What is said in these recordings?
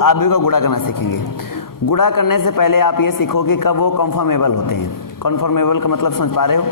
आव्यूह का गुणा करना सीखेंगे। गुणा करने से पहले आप ये सीखो कि कब वो कन्फर्मेबल होते हैं। कन्फर्मेबल का मतलब समझ पा रहे हो,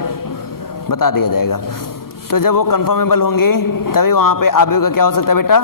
बता दिया जाएगा। तो जब वो कन्फर्मेबल होंगे तभी वहाँ पे आव्यूह का क्या हो सकता है बेटा,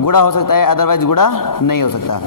गुणा हो सकता है, अदरवाइज गुणा नहीं हो सकता।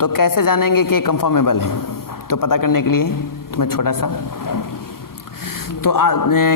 तो कैसे जानेंगे कि कन्फर्मेबल है, तो पता करने के लिए तुम्हें छोटा सा तो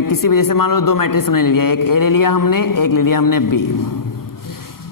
किसी वजह से मान लो दो मैट्रिक्स हमने ले लिया, एक ए ले लिया हमने, एक ले लिया हमने बी,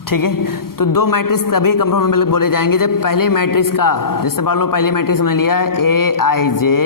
ठीक है। तो दो मैट्रिक्स तभी कंफर्मेबल बोले जाएंगे जब पहले मैट्रिक्स का, जैसे मान लो पहले मैट्रिक्स हमने लिया है A I J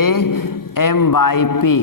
M by P,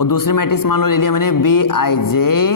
और दूसरी मैट्रिक्स मान लो ले लिया मैंने B I J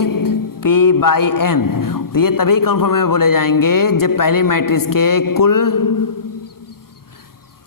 P by N, तो ये तभी कंफर्मेबल बोले जाएंगे जब पहले मैट्रिक्स के कुल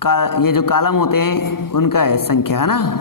का ये जो कॉलम होते हैं उनका है संख्या, है ना,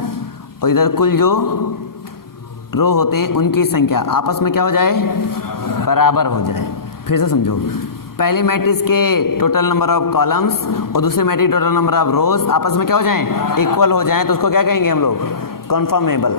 और इधर कुल जो रो होते हैं उनकी संख्या आपस में क्या हो जाए, बराबर हो जाए। फिर से समझो, पहले मैट्रिक्स के टोटल नंबर ऑफ कॉलम्स और दूसरे मैट्रिक्स टोटल नंबर ऑफ रोज आपस में क्या हो जाएं, इक्वल हो जाएं, तो उसको क्या कहेंगे हम लोग, कन्फर्मेबल।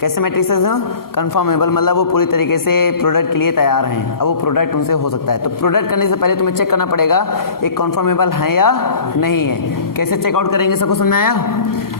कैसे मैट्रिक्स हैं कन्फर्मेबल, मतलब वो पूरी तरीके से प्रोडक्ट के लिए तैयार हैं, अब वो प्रोडक्ट उनसे हो सकता है। तो प्रोडक्ट करने से पहले तुम्हें चेक करना पड़ेगा एक कन्फर्मेबल है या नहीं है। कैसे चेकआउट करेंगे, सबको समझ में आया?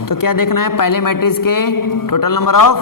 तो क्या देखना है, पहले मैट्रिक्स के टोटल नंबर ऑफ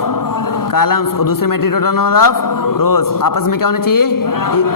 कॉलम्स और दूसरे मैट्रिक्स टोटल नंबर ऑफ रोज आपस में क्या होने चाहिए,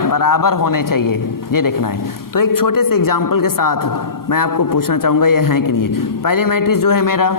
बराबर होने चाहिए, ये देखना है। तो एक छोटे से एग्जाम्पल के साथ मैं आपको पूछना चाहूँगा ये है कि नहीं है। पहले मैट्रिक्स जो है मेरा,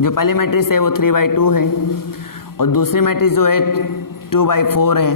जो पहली मैट्रिक्स है वो 3/2 है और दूसरी मैट्रिक्स जो है 2/4 है।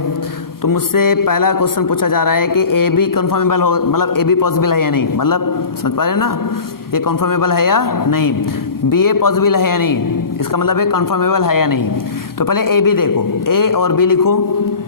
तो मुझसे पहला क्वेश्चन पूछा जा रहा है कि ए बी कन्फर्मेबल हो, मतलब ए बी पॉसिबल है या नहीं, मतलब समझ पा रहे हैं ना, ये कन्फर्मेबल है या नहीं। बी ए पॉसिबल है या नहीं, इसका मतलब है कन्फर्मेबल है या नहीं। तो पहले ए बी देखो, ए और बी लिखो,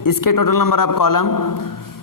इसके टोटल नंबर ऑफ कॉलम,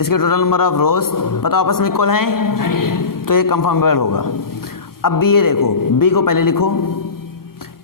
इसके टोटल नंबर ऑफ रोज बताओ आपस में इक्वल हैं, तो ये कन्फर्मेबल होगा। अब बी ए देखो, बी को पहले लिखो,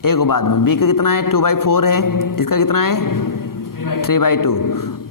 ए को बाद में। बी का कितना है 2/4 है, इसका कितना है 3/2।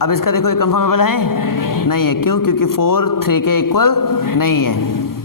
अब इसका देखो ये कंफर्मेबल है, नहीं है, क्यों, क्योंकि 4 3 के इक्वल नहीं है।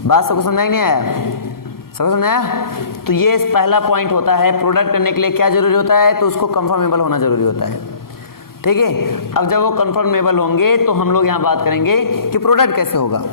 बात सबको समझ नहीं आया, सबको समझ आया? तो ये पहला पॉइंट होता है, प्रोडक्ट करने के लिए क्या जरूरी होता है, तो उसको कंफर्मेबल होना जरूरी होता है, ठीक है। अब जब वो कंफर्मेबल होंगे तो हम लोग यहाँ बात करेंगे कि प्रोडक्ट कैसे होगा।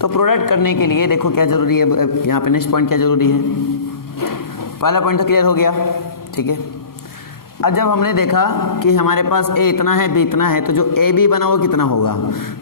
तो प्रोडक्ट करने के लिए देखो क्या जरूरी है, यहाँ पे नेक्स्ट पॉइंट क्या जरूरी है, पहला पॉइंट तो क्लियर हो गया, ठीक है। अब जब हमने देखा कि हमारे पास ए इतना है बी इतना है, तो जो ए बी बना वो कितना होगा,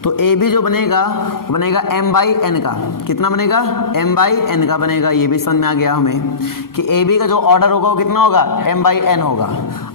तो ए बी जो बनेगा बनेगा m/n का, कितना बनेगा m/n का बनेगा। ये भी समझ में आ गया हमें कि ए बी का जो ऑर्डर होगा वो कितना होगा m/n होगा।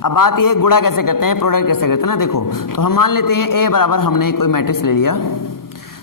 अब बात ये गुणा कैसे करते हैं, प्रोडक्ट कैसे करते हैं ना, देखो तो हम मान लेते हैं ए बराबर, हमने कोई मैट्रिक्स ले लिया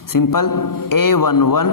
simple, A11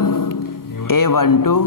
A12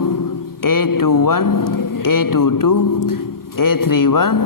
A21 A22 A31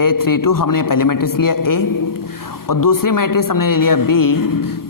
A32, हमने पहले मैट्रिक्स लिया A, और दूसरी मैट्रिक्स हमने ले लिया B,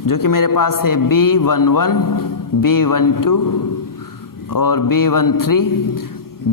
जो कि मेरे पास है B11 B12 और B13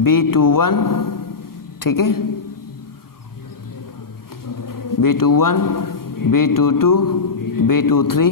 B21, ठीक है, B21 B22 B23।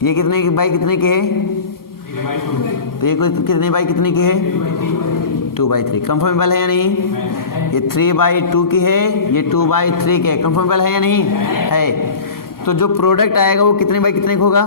ये कितने की बाई कितने के है, तो ये कितने बाई कितने की है 2/3। कंफर्मेबल है या नहीं, ये 3/2 की है, ये 2/3 के, कंफर्मेबल है या नहीं है। तो जो प्रोडक्ट आएगा वो कितने बाई कितने का होगा,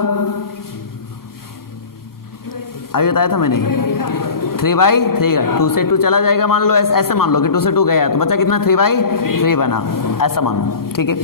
अभी बताया था मैंने 3/3 का, 2 से 2 चला जाएगा, मान लो ऐसे मान लो कि 2 से 2 गया तो बचा कितना 3/3 बना, ऐसा मानो, ठीक है।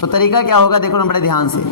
तो तरीका क्या होगा देखो ना बड़े ध्यान से,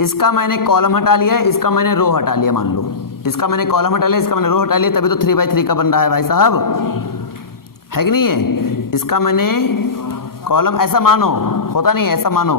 इसका मैंने कॉलम हटा लिया, इसका मैंने रो हटा लिया, मान लो इसका मैंने कॉलम हटा लिया, इसका मैंने रो हटा लिया, तभी तो 3/3 का बन रहा है भाई साहब, है कि नहीं है। इसका मैंने कॉलम ऐसा मानो, होता नहीं ऐसा मानो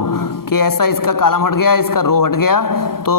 कि ऐसा इसका कॉलम हट गया, इसका रो हट गया, तो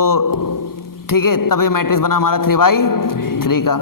ठीक है, तब ये मैट्रिक्स बना हमारा 3/3 का।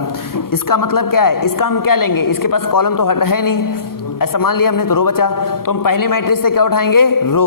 इसका मतलब क्या है, इसका हम क्या लेंगे, इसके पास कॉलम तो हट है नहीं, ऐसा मान लिया हमने, तो रो बचा, तो हम पहले मैट्रिक्स से क्या उठाएंगे, रो,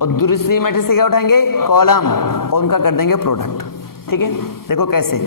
और दूसरी मैट्रिक्स से क्या उठाएंगे, कॉलम, और उनका कर देंगे प्रोडक्ट, ठीक है। देखो कैसे,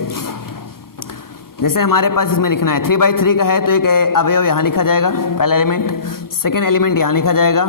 जैसे हमारे पास इसमें लिखना है 3/3 का है, तो एक अवयव यहाँ लिखा जाएगा, पहला एलिमेंट, सेकेंड एलिमेंट यहाँ लिखा जाएगा,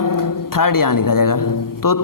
थर्ड यहाँ लिखा जाएगा, तो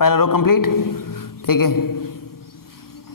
पहला रो कंप्लीट, ठीक है,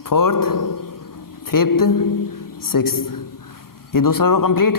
फोर्थ फिफ्थ सिक्स्थ, ये दूसरा रो कंप्लीट,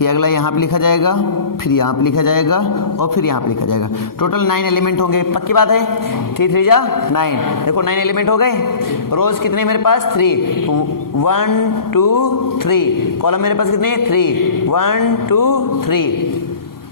फिर अगला यहाँ पे लिखा जाएगा, फिर यहाँ पे लिखा जाएगा और फिर यहाँ पे लिखा जाएगा। टोटल 9 एलिमेंट होंगे, पक्की बात है। 3 3 जा 9, देखो 9 एलिमेंट हो गए। रोज कितने मेरे पास 3, 1 2 3। कॉलम मेरे पास कितने 3, 1 2 3।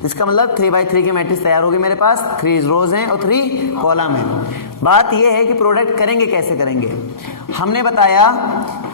इसका मतलब 3x3 की मैट्रिक्स तैयार होगी मेरे पास। 3 रोज हैं और 3 कॉलम है। बात यह है कि प्रोडक्ट करेंगे कैसे करेंगे। हमने बताया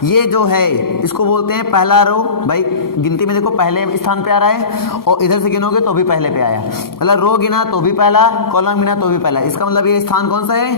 ये जो है इसको बोलते हैं पहला रो। भाई गिनती में देखो पहले स्थान पे आ रहा है और इधर से गिनोगे तो भी पहले पे आया, मतलब रो गिना तो भी पहला, कॉलम गिना तो भी पहला। इसका मतलब ये स्थान कौन सा है,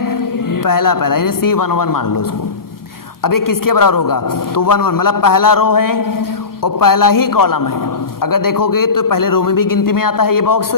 पहला पहला, यानी C11 मान लो इसको। अब ये किसके बराबर होगा, तो 1 1, मतलब पहला रो है और पहला ही कॉलम है। अगर देखोगे तो पहले रो में भी गिनती में आता है ये बॉक्स,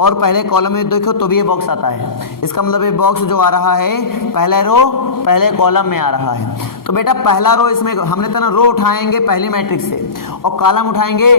और पहले कॉलम में देखो तो भी ये बॉक्स आता है। इसका मतलब ये बॉक्स जो आ रहा है पहले रो पहले कॉलम में आ रहा है। तो बेटा पहला रो, इसमें हमने तो ना रो उठाएंगे पहली मैट्रिक्स से और कॉलम उठाएंगे,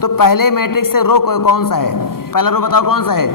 तो पहले मैट्रिक्स से रो कौन सा है, पहला रो बताओ कौन सा है।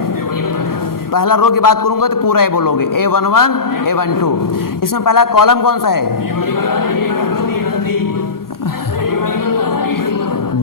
पहला रो की बात करूंगा तो पूरा ये बोलोगे A11 A12। इसमें पहला कॉलम कौन सा है,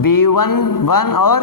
B11 और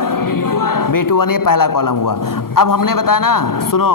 B21, ये पहला कॉलम हुआ। अब हमने बताया ना, सुनो,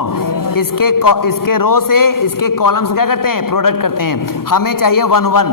इसके रो से इसके कॉलम से क्या करते हैं, प्रोडक्ट करते हैं। हमें चाहिए 1 1,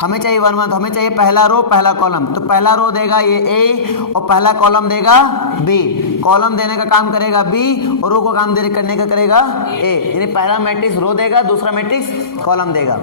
हमें चाहिए 1 1, तो हमें चाहिए पहला रो पहला कॉलम। तो पहला रो देगा ये A और पहला कॉलम देगा B। कॉलम देने का काम करेगा B और रो को काम करने का करेगा A, यानी पहला मैट्रिक्स रो देगा, दूसरा मैट्रिक्स कॉलम देगा।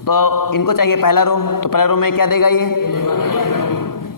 तो इनको चाहिए पहला रो, तो पहला रो में क्या देगा ये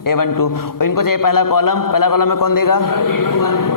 A12, और इनको चाहिए पहला कॉलम में कौन देगा,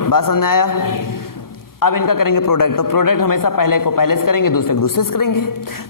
बात समझ में आया। अब इनका करेंगे प्रोडक्ट, तो प्रोडक्ट हमेशा पहले को पहले से करेंगे, दूसरे को दूसरे से करेंगे।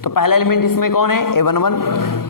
तो पहला एलिमेंट इसमें कौन है, A11,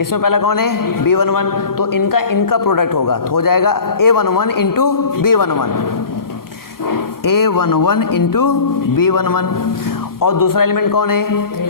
इसमें पहला कौन है, B11, तो इनका प्रोडक्ट होगा, तो हो जाएगा A11 into B11, A11 into B11। और दूसरा एलिमेंट कौन है,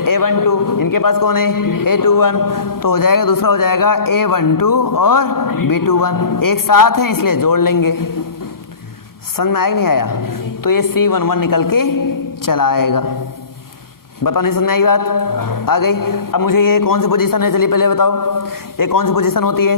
A12, इनके पास कौन है, A21, तो हो जाएगा दूसरा हो जाएगा A12 और B21, एक साथ हैं इसलिए जोड़ लेंगे। समझ में आया नहीं आया, तो ये C11 निकल के चला आएगा। बताओ नहीं समझ में आई बात, आ गई। अब मुझे ये कौन सी पोजीशन है, चलिए पहले बताओ ये कौन सी पोजीशन होती है,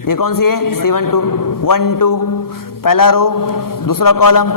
ये कौन सी है, C12 1 2, पहला रो दूसरा कॉलम,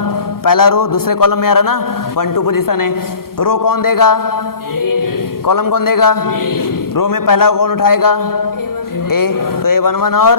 पहला रो दूसरे कॉलम में आ रहा ना, 1 2 पोजीशन है। रो कौन देगा, कॉलम कौन देगा, रो में पहला कौन उठाएगा A, तो A11 और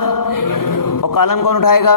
कॉलम कौन उठाएगा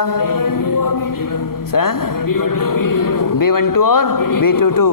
B12 और B22।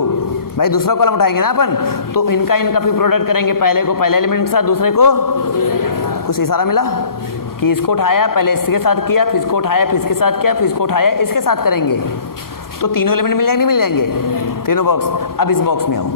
भाई दूसरा कॉलम उठाएंगे ना अपन, तो इनका फिर प्रोडक्ट करेंगे, पहले को पहले एलिमेंट के साथ, दूसरे को, कुछ इशारा मिला कि इसको उठाया पहले इसके साथ किया, फिर इसको उठाया फिर इसके साथ किया, फिर इसको उठाया इसके साथ करेंगे, तो तीनों एलिमेंट मिल जाएंगे, नहीं मिल जाएंगे तीनों बॉक्स। अब इस बॉक्स में आओ,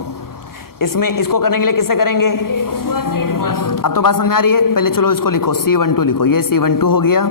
इसमें इसको करने के लिए किससे करेंगे, अब तो बात समझ में आ रही है। पहले चलो इसको लिखो, C12 लिखो, ये C12 हो गया,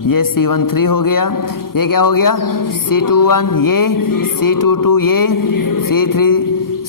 ये C13 हो गया, ये क्या हो गया C21, ये C22, ये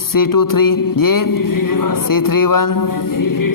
C23, ये C31,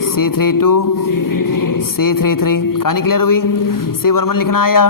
C32, C33। कहानी क्लियर हुई। C11 लिखना आया,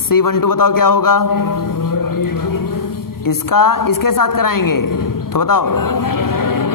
C12 बताओ क्या होगा, इसके साथ कराएंगे, तो बताओ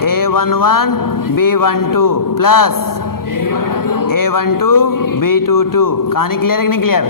A11 B12 plus A12 B22। कहानी क्लियर है कि नहीं क्लियर।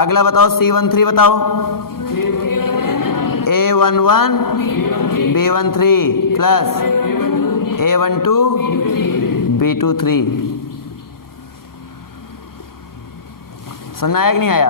अगला बताओ C13 बताओ, A11 B13 plus A12 B23। समझ आया कि नहीं आया।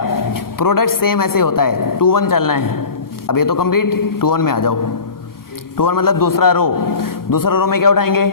प्रोडक्ट सेम ऐसे होता है, 2 1 चलना है। अब ये तो कंप्लीट, 2 1 में आ जाओ। 2 1 मतलब दूसरा रो में क्या उठाएंगे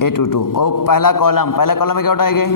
A22, और पहला कॉलम में क्या उठाएंगे,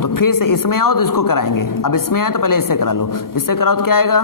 तो फिर से इसमें आओ तो इसको कराएंगे। अब इसमें आए तो पहले इससे करा लो, इससे कराओ तो क्या आएगा,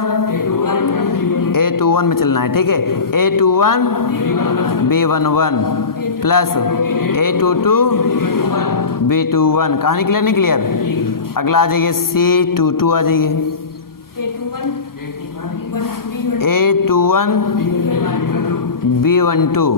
A21 में चलना है, ठीक है। A21 B11 plus A22 B21। कहानी क्लियर नहीं क्लियर। अगला आ जाइए C22, आ जाइए A21 B12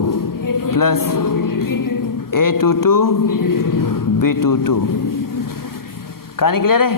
plus A22 B22। कहानी क्लियर है।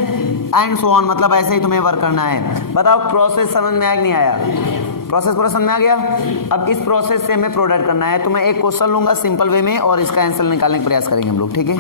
एंड सो ऑन, मतलब ऐसे ही तुम्हें वर्क करना है। बताओ प्रोसेस समझ में आया कि नहीं आया, प्रोसेस पूरा समझ में आ गया। अब इस प्रोसेस से हमें प्रोडक्ट करना है, तो मैं एक क्वेश्चन लूंगा सिंपल वे में और इसका आंसर निकालने का प्रयास करेंगे हम लोग, ठीक है।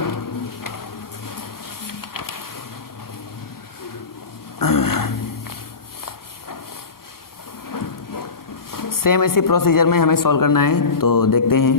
सेम इसी प्रोसीजर में हमें सॉल्व करना है, तो देखते हैं।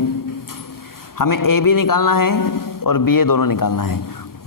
हमें ए बी निकालना है और बी ए दोनों निकालना है।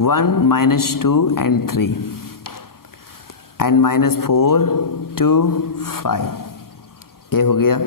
1 - 2 and 3 and -4 2 5 ए हो गया।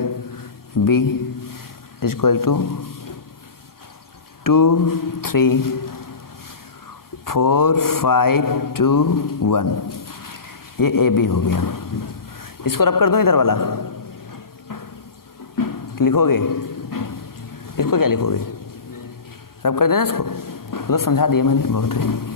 बी इक्वल टू 2 3 4 5 2 1, ये ए बी हो गया। इसको रब कर दूं इधर वाला, लिखोगे इसको, क्या लिखोगे? रब कर देना इसको, तो समझा दिया मैंने, बहुत है।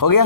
हो गया।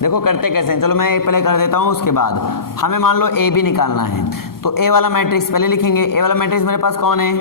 देखो करते कैसे हैं, चलो मैं पहले कर देता हूँ, उसके बाद हमें मान लो ए बी निकालना है, तो ए वाला मैट्रिक्स पहले लिखेंगे। ए वाला मैट्रिक्स मेरे पास कौन है,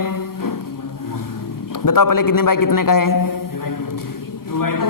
बताओ पहले, कितने बाई कितने का है?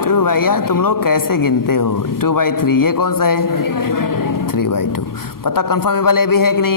2 बाई। यार तुम लोग कैसे गिनते हो? 2/3। ये कौन सा है? 3/2। पता कंफर्मेबल ए बी है कि नहीं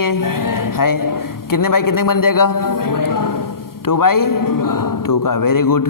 है? कितने बाई कितने बन जाएगा? 2/2 का। Very good.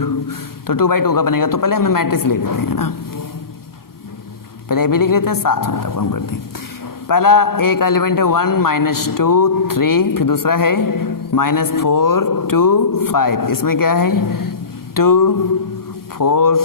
तो 2/2 का बनेगा। तो पहले हमें मैट्रिक्स लिख लेते हैं ना, पहले ए बी लिख लेते हैं, साथ में तब हम करते हैं। पहला एक एलिमेंट है 1 - 2 3, फिर दूसरा है -4 2 5। इसमें क्या है? 2 4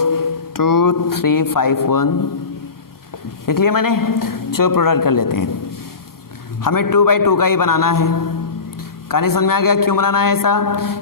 2 3 5 1 लिख लिया मैंने। चलो प्रोडक्ट कर लेते हैं। हमें 2/2 का ही बनाना है। कहानी समझ में आ गया क्यों बनाना है ऐसा?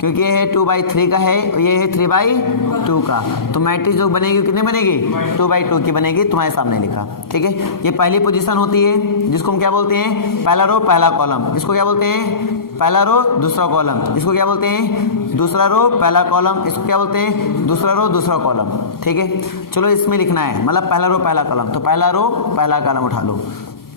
क्योंकि ये है 2/3 का है और ये है 3/2 का। तो मैट्रिक्स जो बनेगी कितने बनेगी? 2/2 की बनेगी। तुम्हारे सामने लिखा, ठीक है। ये पहली पोजीशन होती है, जिसको हम क्या बोलते हैं? पहला रो पहला कॉलम। इसको क्या बोलते हैं? पहला रो दूसरा कॉलम। इसको क्या बोलते हैं? दूसरा रो पहला कॉलम। इसको क्या बोलते हैं? दूसरा रो दूसरा कॉलम, ठीक है। चलो इसमें लिखना है, मतलब पहला रो पहला कॉलम। तो पहला रो पहला कॉलम उठा लो।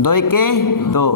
2 × 1 2,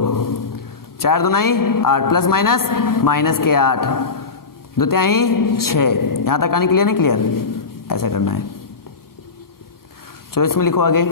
4 × 2 = 8, प्लस माइनस माइनस के 8, 2 × 6। यहाँ तक कहानी क्लियर नहीं? क्लियर, ऐसा करना है। चलो इसमें लिखो आगे।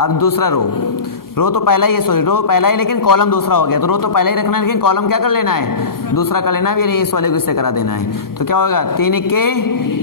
अब दूसरा रो तो पहला ही है, सॉरी रो पहला ही, लेकिन कॉलम दूसरा हो गया। तो रो तो पहला ही रखना है, लेकिन कॉलम क्या कर लेना है? दूसरा कर लेना है। ये नहीं, इस वाले को इससे करा देना है। तो क्या होगा? 3 ×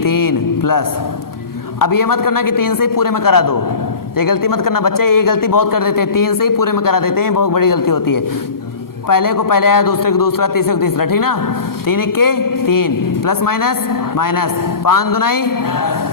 3 प्लस। अब ये मत करना कि 3 से ही पूरे में करा दो, ये गलती मत करना बच्चे, ये गलती बहुत कर देते हैं। 3 से ही पूरे में करा देते हैं, बहुत बड़ी गलती होती है। पहले को पहले आया, दूसरे को दूसरा, तीसरे को तीसरा, ठीक ना। 3 × 3 प्लस माइनस माइनस, 5 × 2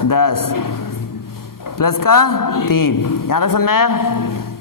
= 10 प्लस का 3। यहाँ तक समझ में आया?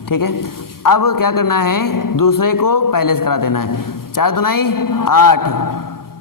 ठीक है। अब क्या करना है? दूसरे को पहले से करा देना है। 4 × 2 = 8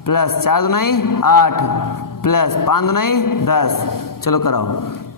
प्लस 4 × 2 = 8 प्लस 5 × 2 = 10। चलो कराओ।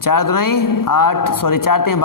4 × 2 = 8, सॉरी 4 × 3 =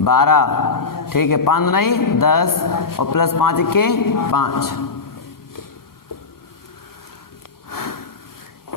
12, ठीक है। 5 × 2 = 10 और प्लस 5 × 5,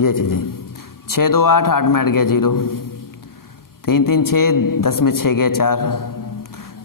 ये चीजें। 6 × 2 = 8, 8 में 8 गया 0, 3 × 3 = 6, 10 में 6 गया 4,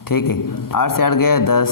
ठीक है। 8 से 8 गया 10,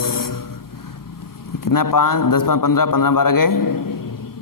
कितना 5, 10 5 15, 15 12 गए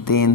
3।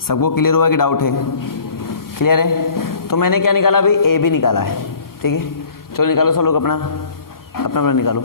सबको क्लियर हुआ कि डाउट है? क्लियर है। तो मैंने क्या निकाला अभी? ए बी निकाला है, ठीक है। चलो निकालो सब लोग अपना अपना निकालो।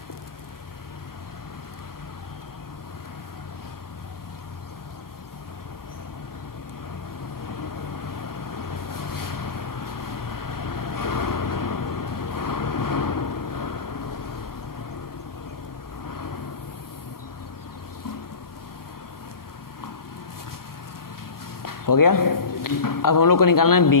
हो गया। अब हम लोग को निकालना है बी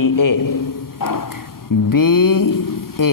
ए,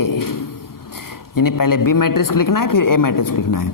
यानी पहले बी मैट्रिक्स को लिखना है फिर ए मैट्रिक्स को लिखना है।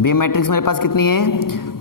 बी मैट्रिक्स मेरे पास कितनी है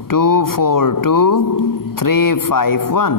2 4 2 3 5 1।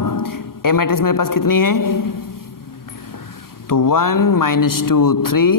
ए मैट्रिक्स मेरे पास कितनी है तो 1 -2 3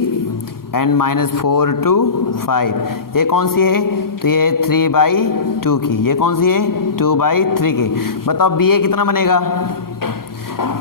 एंड -4 2 5। ये कौन सी है तो ये 3/2 की। ये कौन सी है 2/3 की। बताओ बी ए कितना बनेगा।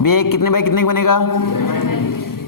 बी ए कितने बाई कितने का बनेगा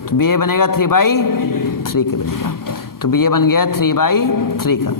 तो बी ए बनेगा 3/3 का बनेगा। तो बी ए बन गया 3/3 का।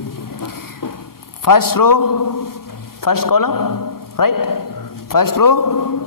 First row first column right, first row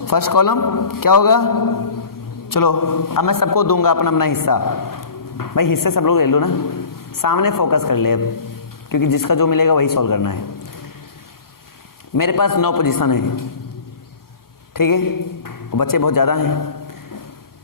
first column क्या होगा। चलो अब मैं सबको दूंगा अपना अपना हिस्सा। भाई हिस्से सब लोग ले लो ना, सामने फोकस कर ले अब, क्योंकि जिसका जो मिलेगा वही सॉल्व करना है। मेरे पास 9 पोजीशन है, ठीक है। बच्चे बहुत ज़्यादा हैं,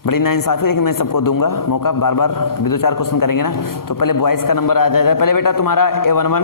बड़ी नाइंसाफ़ी है, लेकिन मैं सबको दूंगा मौका। बार बार अभी 2-4 क्वेश्चन करेंगे ना। तो पहले बॉयज़ का नंबर आ जाएगा। पहले बेटा तुम्हारा A11,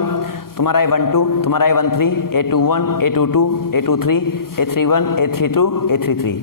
तुम्हारा A12, तुम्हारा A13, A21, A22, A23, A31, A32, A33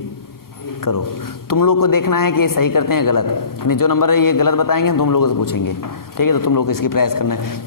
करो। तुम लोग को देखना है कि ये सही करते हैं गलत, नहीं जो नंबर है ये गलत बताएंगे हम तुम लोगों से पूछेंगे, ठीक है। तो तुम लोग को इसकी प्रयास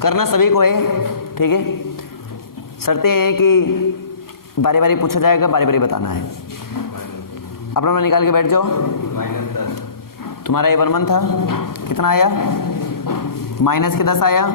करना सभी को है, ठीक है। शर्तें हैं कि बारी बारी पूछा जाएगा, बारी बारी बताना है। अपना निकाल के बैठ जाओ। तुम्हारा A11 था, कितना आया माइनस के 10 आया,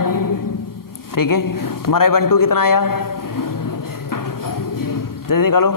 ठीक है। तुम्हारा A12 कितना आया जल्दी निकालो।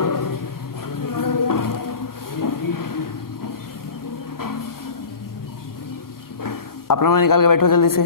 अपना निकाल के बैठो जल्दी से।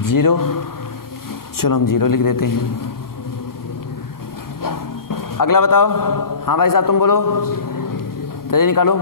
जीरो, चलो हम 0 लिख देते हैं। अगला बताओ। हाँ भाई साहब तुम बोलो, जल्दी निकालो।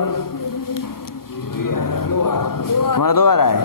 तुम्हारा 2 आ रहा है,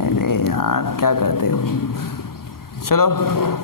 अरे यार क्या करते हो। चलो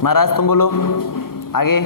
महाराज तुम बोलो आगे,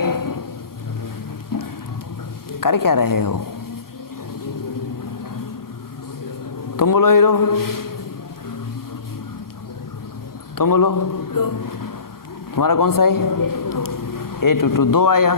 कर क्या रहे हो तुम बोलो हीरो, तुम बोलो। तुम्हारा कौन सा है A22, 2 आया।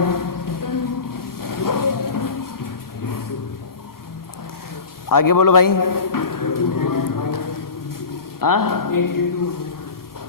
आगे बोलो भाई।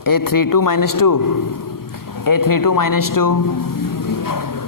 A32 -2, A32 -2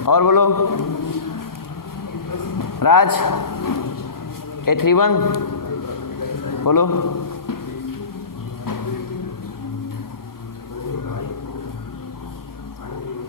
और बोलो राज। A31 बोलो।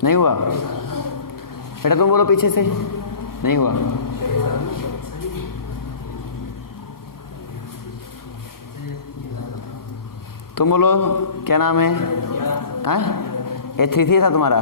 नहीं हुआ बेटा, तुम बोलो पीछे से। नहीं हुआ। तुम बोलो क्या नाम है। A33 था तुम्हारा,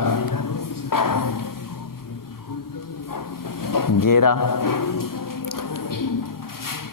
गेरा।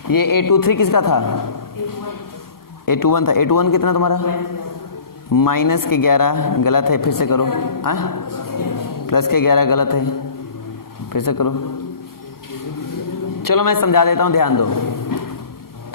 ये A23 किसका था A21 था। A21 कितना तुम्हारा माइनस के 11 गलत है, फिर से करो। प्लस के 11 गलत है, फिर से करो। चलो मैं समझा देता हूँ, ध्यान दो,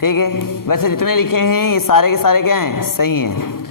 ठीक है। वैसे जितने लिखे हैं ये सारे के सारे क्या हैं सही हैं।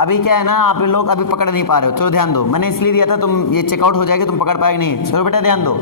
अभी क्या है ना, आप लोग अभी पकड़ नहीं पा रहे हो। चलो ध्यान दो, मैंने इसलिए दिया था तुम ये चेकआउट हो जाएगी, तुम पकड़ पाएंगे नहीं। चलो बेटा ध्यान दो,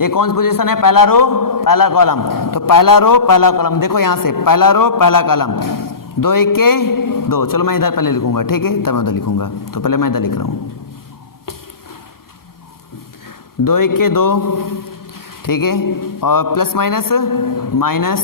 ये कौन सी पोजीशन है, पहला रो पहला कॉलम। तो पहला रो पहला कॉलम, देखो यहाँ से पहला रो पहला कॉलम, 2 1 के 2। चलो मैं इधर पहले लिखूंगा, ठीक है, तब मैं उधर लिखूंगा। तो पहले मैं इधर लिख रहा हूँ 2 1 के 2, ठीक है। और प्लस माइनस माइनस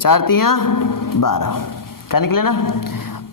4 3 12 क्या निकले ना।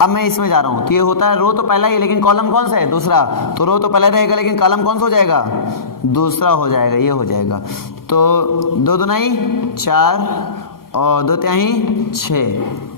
अब मैं इसमें जा रहा हूँ, तो ये होता है रो तो पहला ही, लेकिन कॉलम कौन सा है दूसरा। तो रो तो पहला रहेगा, लेकिन कॉलम कौन सा हो जाएगा दूसरा हो जाएगा, ये हो जाएगा। तो 2 दूनी 4 और 2 तिहाई 6,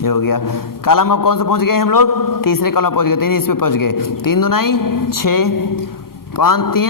ये हो गया। कॉलम अब कौन सा पहुँच गए हम लोग, तीसरे कॉलम पहुँच गए, 3 इसमें पहुँच गए। 3 दूनी 6, 5 3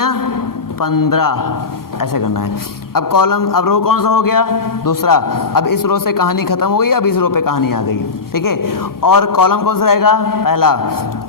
15, ऐसे करना है। अब कॉलम, अब रो कौन सा हो गया दूसरा। अब इस रो से कहानी खत्म हो गई, अब इस रो पे कहानी आ गई, ठीक है। और कॉलम कौन सा रहेगा पहला।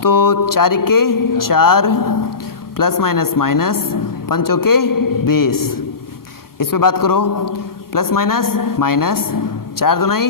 तो 4 के 4 प्लस माइनस माइनस 5 के 20, इस पे बात करो। प्लस माइनस माइनस 4 दूनी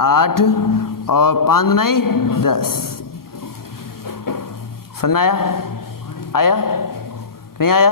8 और 5 दूनी 10। समझ आया नहीं आया?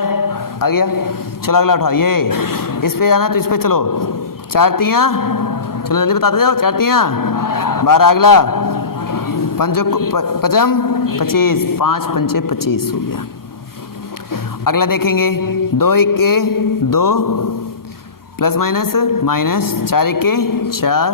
आ गया। चलो अगला उठाओ, ये इस पे जाना तो इस पे चलो। 4 तियां, चलो जल्दी बताते जाओ। 4 तियां 12, अगला पचम 25, 5 पंचे 25 हो गया। अगला देखेंगे 2 इक्के 2 प्लस माइनस माइनस 4 इक्के 4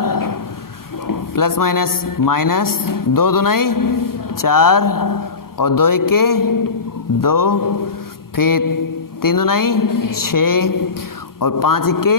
प्लस माइनस माइनस 2 दूनाई 4 और 2 इक्के 2, फिर 3 दूनाई 6 और 5 इक्के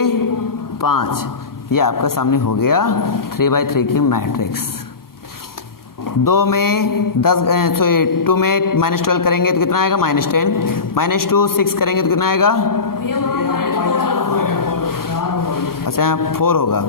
5। ये आपका सामने हो गया 3x3 की मैट्रिक्स। 2 में 2 में -12 करेंगे तो कितना आएगा? -10। -2 6 करेंगे तो कितना आएगा? अच्छा 4 होगा।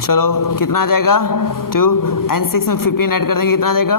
चलो कितना आ जाएगा? 2 एंड 6 में 15 ऐड कर देंगे, कितना आ जाएगा?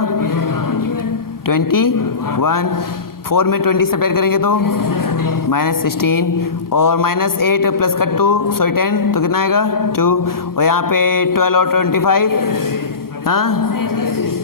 21। 4 में 20 सेपरेट करेंगे तो -16 और -8 प्लस का 10 तो कितना आएगा? 2 और यहाँ पे 12 और 25 हाँ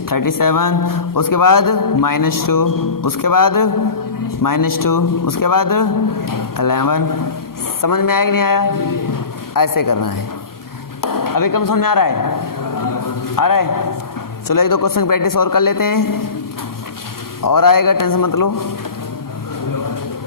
37। उसके बाद -2, उसके बाद -2, उसके बाद 11। समझ में आया कि नहीं आया? ऐसे करना है। अभी कम समझ में आ रहा है? आ रहा है? चलो 1-2 क्वेश्चन प्रैक्टिस और कर लेते हैं, और आएगा, टेंशन मत लो,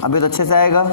अभी तो अच्छे से आएगा।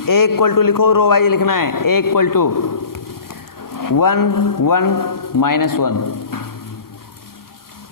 A = लिखो, रो वाइज लिखना है। A = 1 1 -1।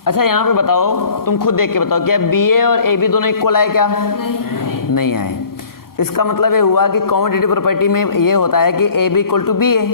अच्छा यहाँ पे बताओ, तुम खुद देख के बताओ, क्या BA और AB दोनों इक्वल आए क्या? नहीं आए। इसका मतलब ये हुआ कि कॉमोटेटिव प्रॉपर्टी में ये होता है कि AB = BA।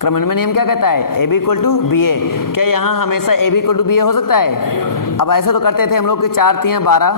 क्रमनिर्णय नियम क्या कहता है? AB = BA। क्या यहाँ हमेशा AB = BA हो सकता है? अब ऐसा तो करते थे हम लोग कि 4 तियां 12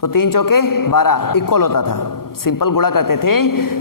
तो 3 चौके 12 इक्वल होता था, सिंपल गुणा करते थे,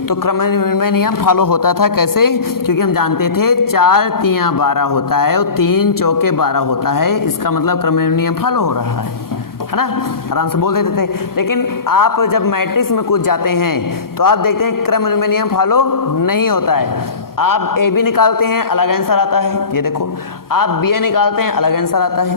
तो क्रमनिर्णय नियम फॉलो होता था। कैसे? क्योंकि हम जानते थे 4 तियां 12 होता है और 3 चौके 12 होता है, इसका मतलब क्रमनिर्णय नियम फॉलो हो रहा है ना? आराम से बोल देते थे। लेकिन आप जब मैट्रिक्स में कूद जाते हैं तो आप देखते हैं क्रमनिर्णय नियम फॉलो नहीं होता है। आप AB निकालते हैं, अलग आंसर आता है। ये देखो, आप BA निकालते हैं, अलग आंसर आता है।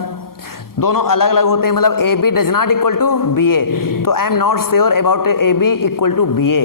दोनों अलग अलग होते हैं, मतलब AB does not equal to BA। तो I am not sure about AB = BA।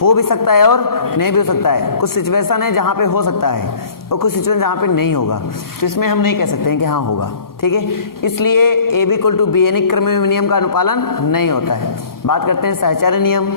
हो भी सकता है और नहीं भी हो सकता है। कुछ सिचुएशन है जहाँ पे हो सकता है और कुछ सिचुएशन जहाँ पे नहीं होगा, तो इसमें हम नहीं कह सकते हैं कि हाँ होगा। ठीक है, इसलिए AB = BA यानी क्रमनिर्णय नियम का अनुपालन नहीं होता है। बात करते हैं सहचार्य नियम।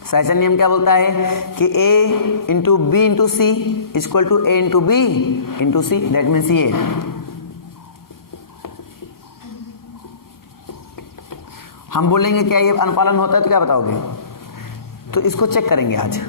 सहचार्य नियम क्या बोलता है कि A × B × C = A × B × C। That means ये हम बोलेंगे क्या ये अनुपालन होता है तो क्या बताओगे? तो इसको चेक करेंगे आज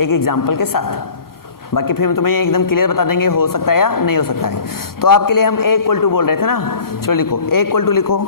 एक एग्जाम्पल के साथ। बाकी फिर हम तुम्हें एकदम क्लियर बता देंगे हो सकता है या नहीं हो सकता है। तो आपके लिए हम A = बोल रहे थे ना, चलो लिखो A = लिखो,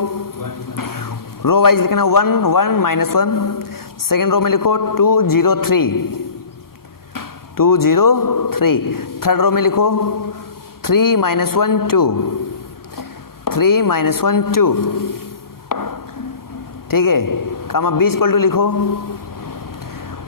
रो वाइज लिखना 1 1 -1। सेकेंड रो में लिखो 2 0 3 2 0 3। थर्ड रो में लिखो 3 -1 2 3 -1 2। ठीक है, कामा B = लिखो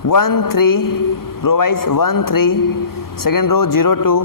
1 3 row wise 1 3। Second row 0 2।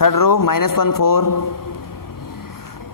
Third row -1 4।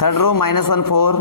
Third row -1 4।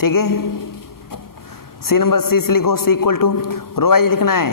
ठीक है, C नंबर C से लिखो C = रो वाइज लिखना है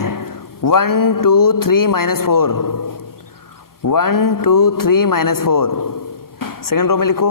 1 2 3 -4 1 2 3 -4। सेकेंड रो में लिखो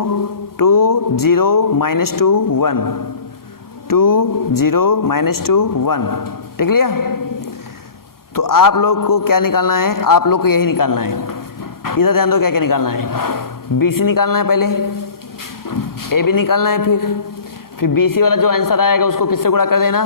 2 0 -2 1 2 0 -2 1। ठीक लिया? तो आप लोग को क्या निकालना है? आप लोग को यही निकालना है। इधर ध्यान दो, क्या क्या निकालना है? BC निकालना है, पहले AB निकालना है, फिर BC वाला जो आंसर आएगा उसको किससे गुणा कर देना?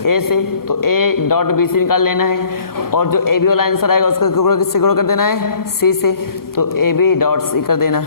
A से। तो A.BC निकाल लेना है, और जो AB वाला आंसर आएगा उसको किससे गुणा कर देना है? C से। तो AB.C कर देना।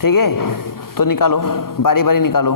ठीक है, तो निकालो, बारी बारी निकालो,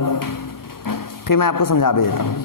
फिर मैं आपको समझा भी देता हूँ।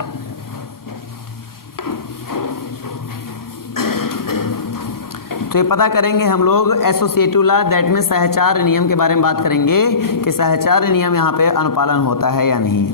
तो ये पता करेंगे हम लोग एसोसिएटिव लॉ, दैट में सहचार्य नियम के बारे में बात करेंगे कि सहचार्य नियम यहाँ पे अनुपालन होता है या नहीं,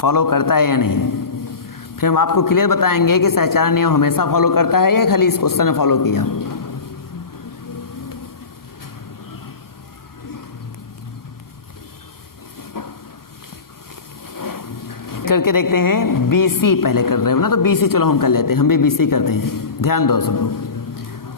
फॉलो करता है या नहीं। फिर हम आपको क्लियर बताएंगे कि सहचार्य नियम हमेशा फॉलो करता है या खाली इस क्वेश्चन ने फॉलो किया। करके देखते हैं। BC पहले कर रहे हो ना, तो BC चलो हम कर लेते हैं, हम भी BC करते हैं। ध्यान दो सब लोग,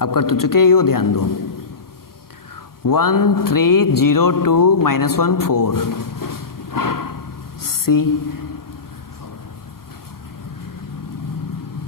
अब कर तो चुके ही हो, ध्यान दो। 1 3 0 2 -1 4 C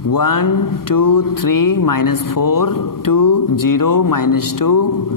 1 2 3 -4 2 0 -2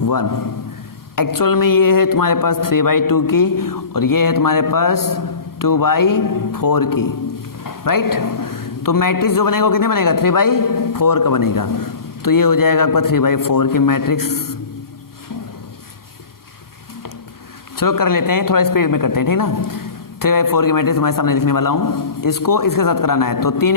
1। एक्चुअल में ये है तुम्हारे पास 3/2 की, और ये है तुम्हारे पास 2/4 की, राइट। तो मैट्रिक्स जो बनेगा वो कितने बनेगा, 3/4 का बनेगा। तो ये हो जाएगा आपका 3/4 की मैट्रिक्स। चलो कर लेते हैं, थोड़ा स्पीड में करते हैं, ठीक ना। 3/4 की मैट्रिक्स तुम्हारे सामने लिखने वाला हूँ, इसको इसके साथ कराना है। तो 1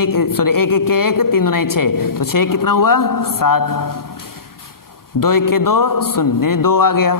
1 के 1 3 दूना 6, तो 6 कितना हुआ 7, 2 1 के 2 0, 2 आ गया।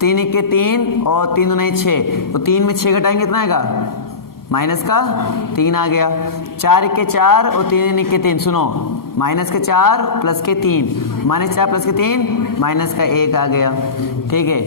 3 1 के 3 और 3 दूना 6, तो 3 में 6 घटाएंगे कितना आएगा, माइनस का 3 आ गया। 4 1 के 4 और 3 1 के 3, सुनो, माइनस के 4 प्लस के 3, -4 प्लस के 3 माइनस का 1 आ गया, ठीक है।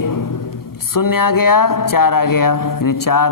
0 आ गया, 4 आ गया, यानी 4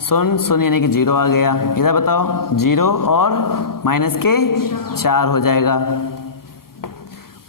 0 0 यानी कि 0 आ गया। इधर बताओ 0 और माइनस के 4 हो जाएगा।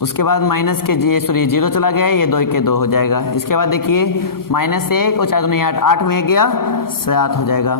उसके बाद माइनस के 0 चला गया, ये 2 1 के 2 हो जाएगा। इसके बाद देखिए -1 और 4 दूनी 8, 8 में 1 गया 7 हो जाएगा।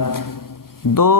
2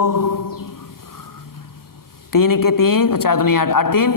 3 1 के 3 और 4 दूनी 8, 8 3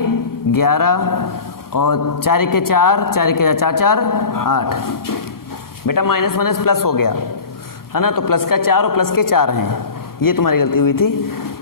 11 और 4 1 के 4, 4 1 के 4 4 8। बेटा माइनस माइनस प्लस हो गया है ना, तो प्लस का 4 और प्लस के 4 हैं, ये तुम्हारी गलती हुई थी,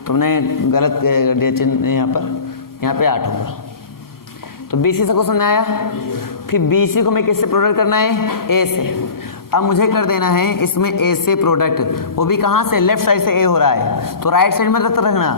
तुमने गलत चिन्ह यहाँ पे 8 होगा। तो BC से क्वेश्चन आया। फिर BC को मैं किससे प्रोडक्ट करना है, A से। अब मुझे कर देना है इसमें A से प्रोडक्ट, वो भी कहाँ से, लेफ्ट साइड से A हो रहा है, तो राइट साइड में रखना,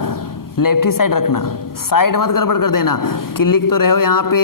लेफ्ट ही साइड रखना, साइड मत गड़बड़ कर देना कि लिख तो रहे हो यहाँ पे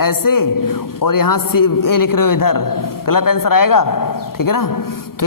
ऐसे और यहाँ A लिख रहे हो इधर, गलत आंसर आएगा, ठीक है ना। तो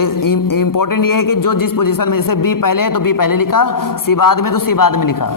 इम्पोर्टेंट ये है कि जो जिस पोजीशन में, जैसे B पहले है तो B पहले लिखा, C बाद में तो C बाद में लिखा।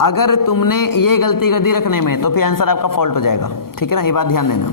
अगर तुमने ये गलती कर दी रखने में तो फिर आंसर आपका फॉल्ट हो जाएगा, ठीक है ना, ये बात ध्यान देना।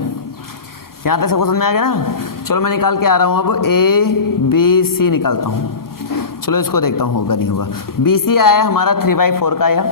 यहाँ तक सबको समझ में आ गया ना। चलो मैं निकाल के आ रहा हूँ, अब ABC निकालता हूँ। चलो इसको देखता हूँ होगा नहीं होगा। BC आया हमारा 3/4 का आया,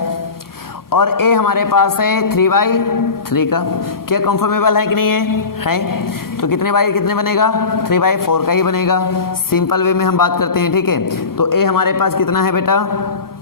और A हमारे पास है 3/3 का। क्या कंफर्मेबल है कि नहीं है? तो कितने बाई कितने बनेगा, 3/4 का ही बनेगा। सिंपल वे में हम बात करते हैं, ठीक है। तो A हमारे पास कितना है बेटा,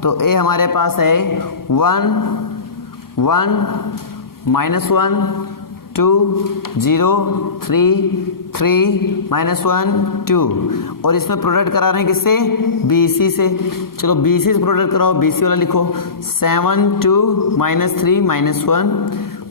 तो A हमारे पास है 1 1 -1 2 0 3 3 -1 2, और इसमें प्रोडक्ट करा रहे हैं किससे, BC से। चलो BC से प्रोडक्ट कराओ, BC वाला लिखो। 7 2 -3 -1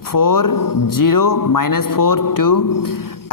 4 0 -4 2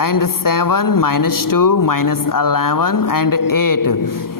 एंड 7 -2 -11 एंड 8,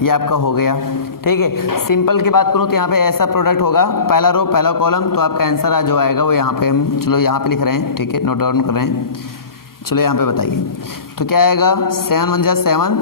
ये आपका हो गया, ठीक है। सिंपल की बात करूँ तो यहाँ पे ऐसा प्रोडक्ट होगा, पहला रो पहला कॉलम, तो आपका आंसर जो आएगा वो यहाँ पे हम, चलो यहाँ पे लिख रहे हैं, ठीक है, नोट डाउन कर रहे हैं। चलो यहाँ पे बताइए तो क्या आएगा, 7 1 7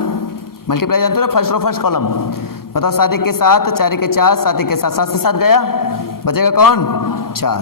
मल्टीप्लाई, जानते हो ना, फर्स्ट रो फर्स्ट कॉलम। बताओ 7 1 के 7 4 1 के 4 7 1 के 7, 7 से 7 गया, बचेगा कौन 4।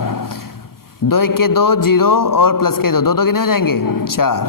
2 1 के 2 0 और प्लस के 2, 2 2 कितने हो जाएंगे 4।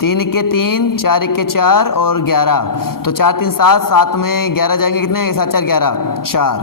3 1 के 3 4 1 के 4 और 11, तो 4 3 7, 7 में 11 जाएंगे, कितने 7 4 11 4।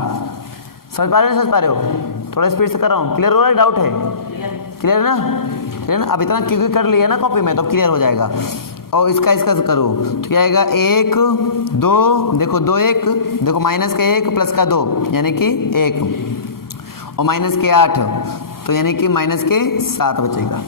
समझ पा रहे हो, समझ पा रहे हो, थोड़ा स्पीड से कर रहा हूँ, क्लियर हो रहा है, डाउट है, क्लियर है ना, क्लियर ना। अब इतना क्योंकि कर लिया ना कॉपी में, तो क्लियर हो जाएगा। और इसका करो तो क्या आएगा, 1 2, देखो 2 1, देखो माइनस का 1 प्लस का 2 यानी कि 1, और माइनस के 8 तो यानी कि माइनस के 7 बचेगा।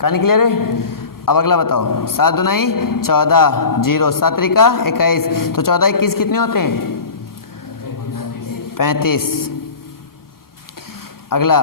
कहानी क्लियर है। अब अगला बताओ, 7 दूनाई 14 0 7 त्रिका 21, तो 14 21 कितने होते हैं 35। अगला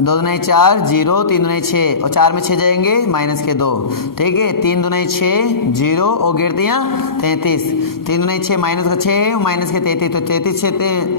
2 दूनाई 4 0 3 दूनाई 6 और 4 में 6 जाएंगे माइनस के 2, ठीक है। 3 दूनाई 6 0 और गिरतियाँ 33, 3 दूनाई 6 माइनस का 6 माइनस के 33, तो 33 6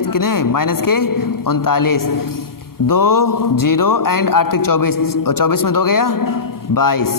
कितने माइनस के 39, 2 0 एंड 8 तक 24, और 24 में 2 गया 22।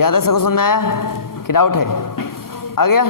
याद है सबको समझ में आया कि डाउट है, आ गया।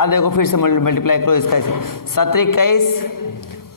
अब देखो फिर से मल्टीप्लाई करो इसका, 7 21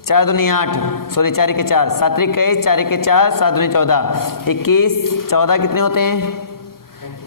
4 दूनी 8, सॉरी 4 1 4, 7 21 4 1 4 7 दूनी 14, 21 14 कितने होते हैं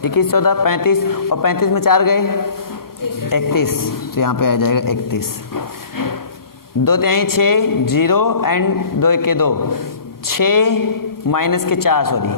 21 14 35, और 35 में 4 गए 31, तो यहाँ पे आ जाएगा 31। 2 तिहाई 6, 0 एंड 2 1 2, 6 माइनस के 4, सॉरी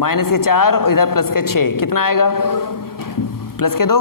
माइनस के 4 और इधर प्लस के 6, कितना आएगा? प्लस के 2।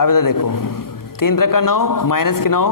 अब इधर देखो 3 3 का 9, माइनस के 9,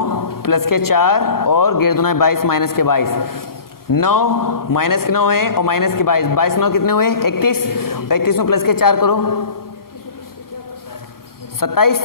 प्लस के 4 और गेड़ दूना 22 माइनस के 22, 9 माइनस के 9 है और माइनस के 22, 22 9 कितने हुए? 31, 31 में प्लस के 4 करो 27,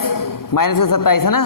माइनस के 27 है ना,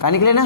कहाँ निकले ना,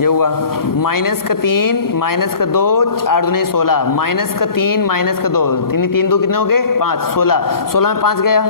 ये हुआ माइनस का 3 माइनस का 2, 8 दूनी 16, माइनस का 3 माइनस का 2, 3 3 2 कितने हो गए? 5, 16, 16 में 5 गया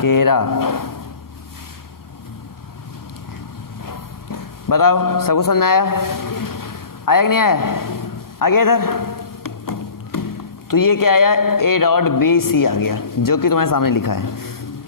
11। बताओ सबको समझ में आया कि नहीं आया? आ गया इधर? तो ये क्या आया? A डॉट बी सी आ गया, जो कि तुम्हारे सामने लिखा है।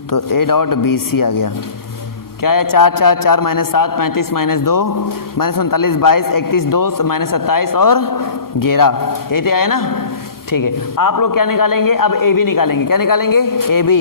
तो A डॉट बी सी आ गया, क्या है? 4 4 4 माइनस 7, 35 माइनस 2, माइनस 39, 22, 31, 2 माइनस 27 और 11, ये तो आया ना। ठीक है, आप लोग क्या निकालेंगे? अब ए बी निकालेंगे। क्या निकालेंगे? ए बी,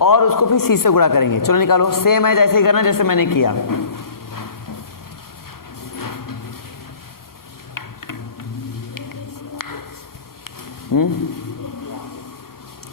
और उसको फिर सी से गुणा करेंगे। चलो निकालो, सेम है जैसे ही करना जैसे मैंने किया।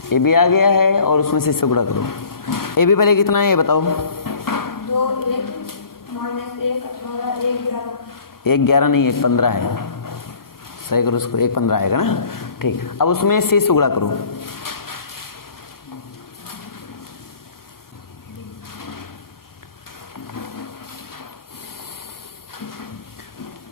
ए बी आ गया है और उसमें सी से गुणा करो। ए बी पहले कितना है ये बताओ? 1 11 नहीं, 1 15 है। सही करो उसको, 1 15 आएगा ना। ठीक, अब उसमें सी से गुणा करो।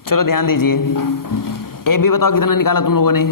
चलो ध्यान दीजिए, ए बी बताओ कितना निकाला तुम लोगों ने?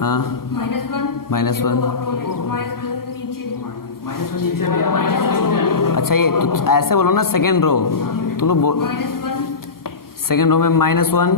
हाँ -1। अच्छा ये तो ऐसे बोलो ना, सेकेंड रो तुम लोग सेकेंड रो में -1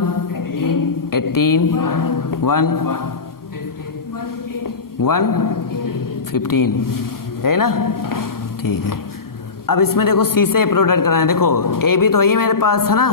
18 1 1 15 है ना। ठीक है, अब इसमें देखो सी से प्रोडक्ट कराना है। देखो ए बी तो है मेरे पास है ना,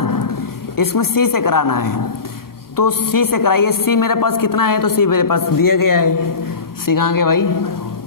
इसमें सी से कराना है तो सी से कराइए। सी मेरे पास कितना है? तो सी मेरे पास दिया गया है। सी कहाँ गया भाई?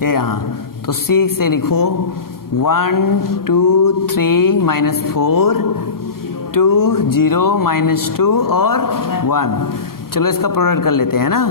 ये यहाँ। तो सी से लिखो 1 2 3 -4 2 0 -2 और 1। चलो इसका प्रोडक्ट कर लेते हैं ना।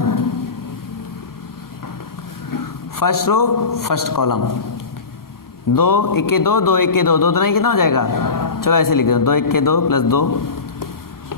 फर्स्ट रो फर्स्ट कॉलम, 2 1 2 2 1 2 2 तो नहीं, कितना हो जाएगा? चलो ऐसे लिख दो, 2 1 2 प्लस 2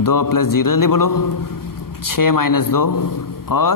2 प्लस 0, जल्दी बोलो। 6 - 2 और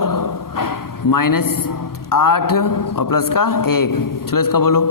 -8 और प्लस का 1। चलो इसका बोलो,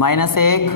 -1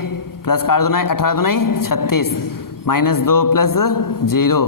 प्लस का 8 दूना 18 दूना 36, -2 प्लस 0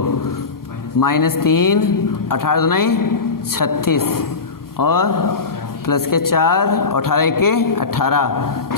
-3 18 दूना 36 और प्लस के 4 और 18 के 18।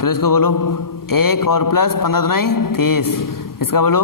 चलो इसको बोलो 1 और प्लस 15 दूना 30, इसका बोलो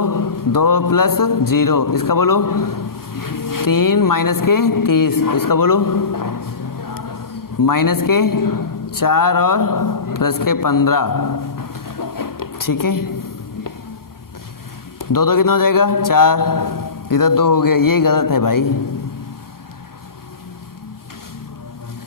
2 प्लस 0, इसका बोलो 3 माइनस के 30, इसका बोलो माइनस के 4 और प्लस के 15। ठीक है, 2 2 कितना हो जाएगा? 4, इधर 2 हो गया। ये गलत है भाई,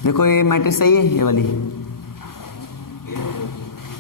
देखो ये मैट्रिक्स सही है ये वाली।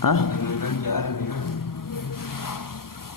हाँ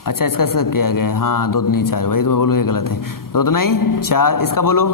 अच्छा, इसका सब किया गया है। हाँ 2 नहीं 4, वही तो मैं बोलूँ ये गलत है। 2 तो नहीं 4, इसका बोलो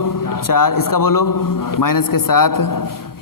4, इसका बोलो माइनस के 7।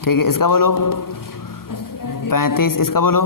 ठीक है, इसका बोलो 35, इसका बोलो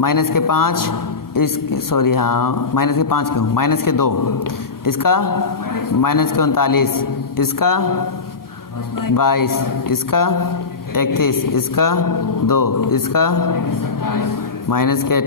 माइनस के 5, इस सॉरी हाँ माइनस के 5 क्यों, माइनस के 2, इसका माइनस के 39, इसका 22, इसका 31, इसका 2, इसका माइनस के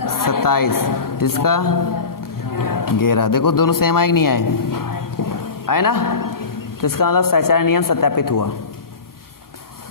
27, इसका 11। देखो दोनों सेम आए कि नहीं आए? आए ना। तो इसका मतलब सैचार्य नियम सत्यापित हुआ है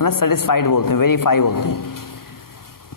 ना, सेटिस्फाइड बोलते हैं, वेरीफाई बोलते हैं।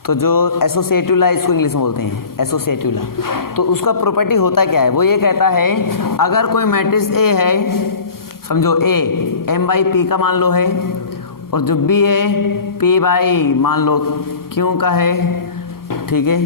तो जो एसोसिएटिव ला इसको इंग्लिश में बोलते हैं एसोसिएटिव ला। तो उसका प्रॉपर्टी होता क्या है? वो ये कहता है अगर कोई मैट्रिक्स ए है, समझो ए m/p का मान लो है, और जो b है p/, मान लो क्यों का है। ठीक है,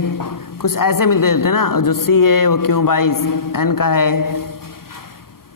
कुछ ऐसे मिलते जुलते हैं ना, और जो c है वो q/n का है।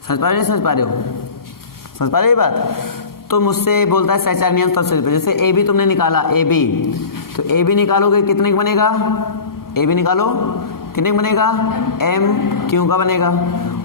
समझ पा रहे हो? समझ पा रहे हो? समझ पा रहे हो ये बात? तो मुझसे बोलता है सैचार्य नियम तब से, जैसे ए बी तुमने निकाला, ए बी तो ए बी निकालोगे कितने का बनेगा, ए बी निकालो कितने का बनेगा, एम क्यू का बनेगा,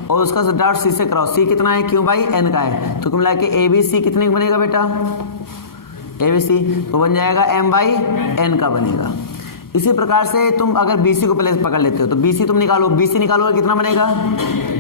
और उसका डॉट सी से क्रॉस, सी कितना है, क्यू बाई एन का है, तो कुल मिला के ए बी सी कितने का बनेगा बेटा, ए बी सी तो बन जाएगा एम बाई एन का बनेगा। इसी प्रकार से तुम अगर बी सी को पहले पकड़ लेते हो तो बी सी तुम निकालो, बी सी निकालोगे कितना बनेगा,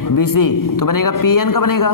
बी सी तो बनेगा पी एन का बनेगा,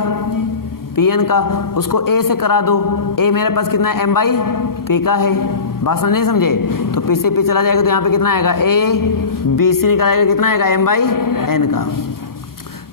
पी एन का, उसको ए से करा दो, ए मेरे पास कितना है, एम बाई पी का है, बात समझ नहीं समझे, तो पी से पी चला जाएगा तो यहाँ पे कितना आएगा, ए बी सी निकालेगा कितना आएगा, एम बाई एन का।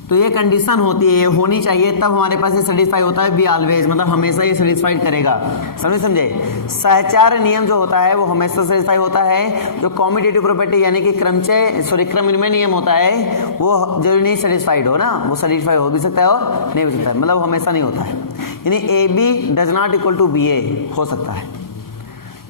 तो ये कंडीशन होती है, ये होनी चाहिए, तब हमारे पास ये सेटिस्फाई होता है, बी ऑलवेज, मतलब हमेशा ये सेटिस्फाइड करेगा, समझे। सहचार नियम जो होता है वो हमेशा सेटिस्फाई होता है, जो कॉम्यूटेटिव प्रॉपर्टी यानी कि क्रमविनिमय नियम होता है वो जरूरी नहीं सेटिस्फाइड हो ना, वो सेटिस्फाई हो भी सकता है और नहीं हो सकता है, मतलब हमेशा नहीं होता है, यानी A B does not equal to B A हो सकता है,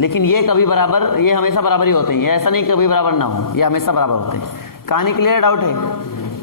लेकिन ये कभी बराबर, ये हमेशा बराबर ही होते हैं, ये ऐसा नहीं कभी बराबर ना हो, ये हमेशा बराबर होते हैं। कहानी क्लियर, डाउट है,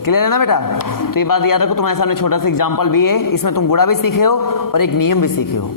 क्लियर है ना बेटा। तो ये बात याद रखो, तुम्हारे सामने छोटा सा एग्जांपल भी है, इसमें तुम गुणा भी सीखे हो और एक नियम भी सीखे हो,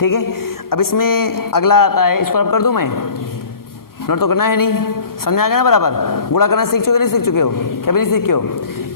ठीक है। अब इसमें अगला आता है, इसको अब कर दूं मैं, नोट तो करना है नहीं, समझ आ गया ना बराबर, गुणा करना सीख चुके नहीं सीख चुके हो, क्या भी नहीं सीखे हो,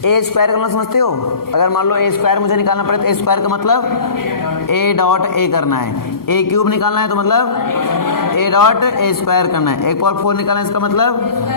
ए स्क्वायर करना समझते हो, अगर मान लो ए स्क्वायर मुझे निकालना पड़े तो ए स्क्वायर का मतलब ए डॉट ए करना है, ए क्यूब निकालना है तो मतलब ए डॉट ए स्क्वायर करना है, 1/4 निकालना है इसका मतलब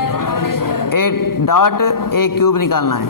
ए डॉट ए क्यूब निकालना है,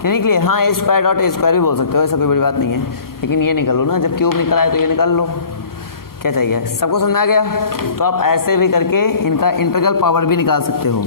क्या निकले, हाँ ए स्क्वायर डॉट ए स्क्वायर भी बोल सकते हो, ऐसा कोई बड़ी बात नहीं है, लेकिन ये निकालो ना, जब क्यूब निकला है तो ये निकाल लो, क्या चाहिए, सबको समझ में आ गया। तो आप ऐसे भी करके इनका इंटीग्रल पावर भी निकाल सकते हो।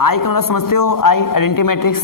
आई का मतलब समझते हो, आई आइडेंटिटी मैट्रिक्स,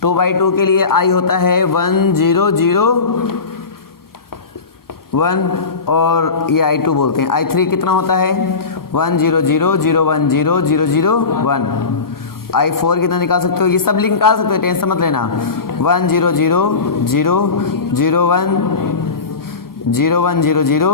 2/2 के लिए आई होता है 1 0 0 1 और ये I2 बोलते हैं। I3 कितना होता है 1 0 0 0 1 0 0 0 1। I4 कितना निकाल सकते हो, ये सब लिंक निकाल सकते हो, टेंशन मत लेना, 1 0 0 0 0 1 0 1 0 0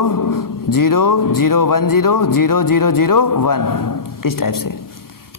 0 0 1 0 0 0 0 1, इस टाइप से,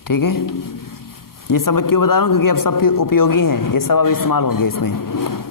ठीक है। ये सब मैं क्यों बता रहा हूँ, क्योंकि अब सब उपयोगी हैं, ये सब अब इस्तेमाल होंगे इसमें,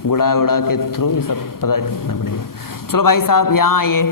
गुणा के थ्रू ये सब पता करना पड़ेगा। चलो भाई साहब यहाँ आइए,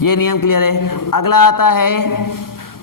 ये नियम क्लियर है। अगला आता है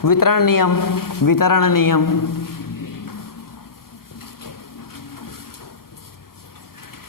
वितरण नियम, वितरण नियम,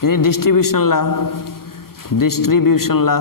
ये डिस्ट्रीब्यूशन लॉ, डिस्ट्रीब्यूशन लॉ,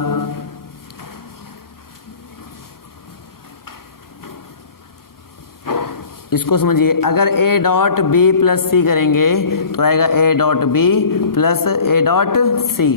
इसको समझिए, अगर a dot B plus C करेंगे तो आएगा a dot B plus a dot C,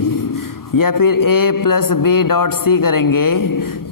या फिर a plus B dot C करेंगे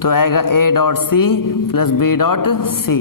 तो आएगा a dot C plus B dot C.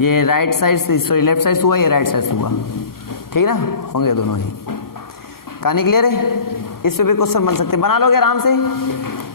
ये राइट साइड से, सॉरी लेफ्ट साइड से हुआ, ये राइट साइड से हुआ, ठीक ना, होंगे दोनों ही। कहानी क्लियर है, इस पे भी क्वेश्चन बन सकते हैं, बना लोगे आराम से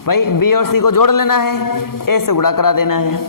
भाई। b और c को जोड़ लेना है, a से गुणा करा देना है,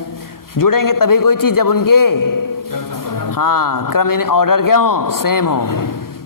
जुड़ेंगे तभी कोई चीज जब उनके हाँ क्रम यानी ऑर्डर क्या हो, सेम हो,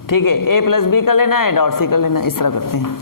ठीक है। a प्लस बी कर लेना है, डॉट सी कर लेना है, इस तरह करते हैं।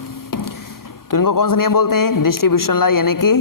तो इनको कौन सा नियम बोलते हैं, डिस्ट्रीब्यूशन लॉ यानी कि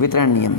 वितरण नियम।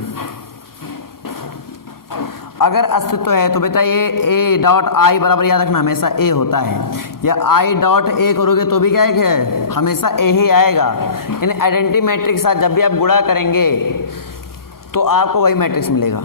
अगर अस्तित्व है तो बेटा ये a डॉट आई बराबर याद रखना हमेशा a होता है, या i डॉट a करोगे तो भी क्या है, हमेशा a ही आएगा। यानी आइडेंटिटी मैट्रिक्स के साथ जब भी आप गुणा करेंगे तो आपको वही मैट्रिक्स मिलेगा,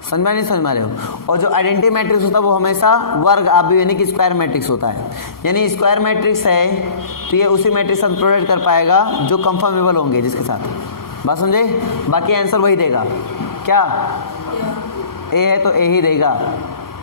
समझ में नहीं समझ में रहे हो। और जो आइडेंटिटी मैट्रिक्स होता है वो हमेशा वर्ग आप भी यानी कि स्क्वायर मैट्रिक्स होता है, यानी स्क्वायर मैट्रिक्स है तो ये उसी मैट्रिक्स से प्रोवाइड कर पाएगा जो कंफर्मेबल होंगे जिसके साथ, बात समझे। बाकी आंसर वही देगा, क्या ए है तो ए ही देगा,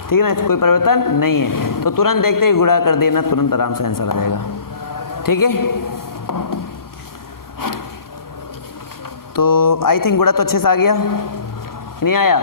ठीक है ना, कोई परिवर्तन नहीं है। तो तुरंत देखते ही गुणा कर देना, तुरंत आराम से आंसर आ जाएगा, ठीक है। तो आई थिंक गुणा तो अच्छे से आ गया, नहीं आया,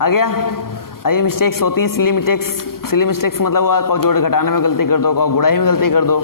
आ गया। अभी मिस्टेक्स होती हैं, सिली मिस्टेक्स मतलब वो को जोड़ घटाने में गलती कर दो, को गुणाई में गलती कर दो,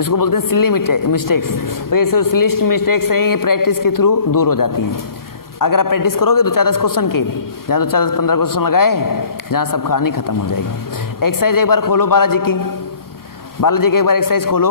इसको बोलते हैं सिली मिस्टेक्स। तो ये सिली मिस्टेक्स हैं, ये प्रैक्टिस के थ्रू दूर हो जाती हैं। अगर आप प्रैक्टिस करोगे 2-4-10 क्वेश्चन की, जहाँ 2-4-15 क्वेश्चन लगाए, जहाँ सब कहानी खत्म हो जाएगी। एक्सरसाइज एक बार खोलो बालाजी की एक बार एक्सरसाइज खोलो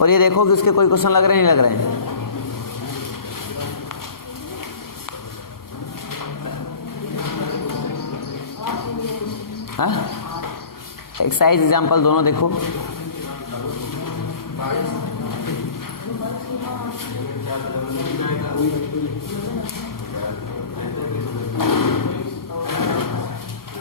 और ये देखो कि उसके कोई क्वेश्चन लग रहे नहीं लग रहे हैं। एक्सरसाइज एग्जाम्पल दोनों देखो।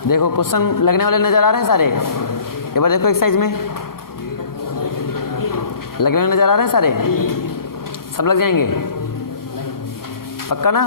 देखो क्वेश्चन लगने वाले नजर आ रहे हैं सारे, एक बार देखो एक्सरसाइज में लगने वाले नजर आ रहे हैं सारे, सब लग जाएंगे पक्का ना?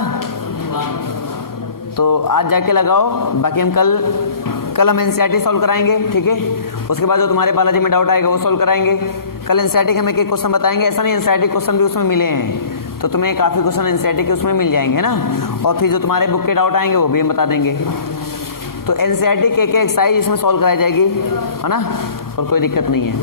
तो आज जाके लगाओ, बाकी हम कल हम एनसीईआरटी सॉल्व कराएंगे, ठीक है? उसके बाद जो तुम्हारे बालाजी में डाउट आएगा वो सॉल्व कराएंगे। कल एनसीईआरटी के हम एक क्वेश्चन बताएंगे, ऐसा नहीं एनसीईआरटी क्वेश्चन भी उसमें मिले हैं, तो तुम्हें काफी क्वेश्चन एनसीईआरटी के उसमें मिल जाएंगे ना, और फिर जो तुम्हारे बुक के डाउट आएंगे वो भी हम बता देंगे। तो एनसीईआरटी के एक्सरसाइज इसमें सॉल्व कराई जाएगी, है ना, और कोई दिक्कत नहीं है।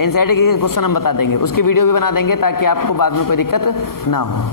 एनसीईआरटी के क्वेश्चन हम बता देंगे, उसकी वीडियो भी बना देंगे ताकि आपको बाद में कोई दिक्कत ना हो।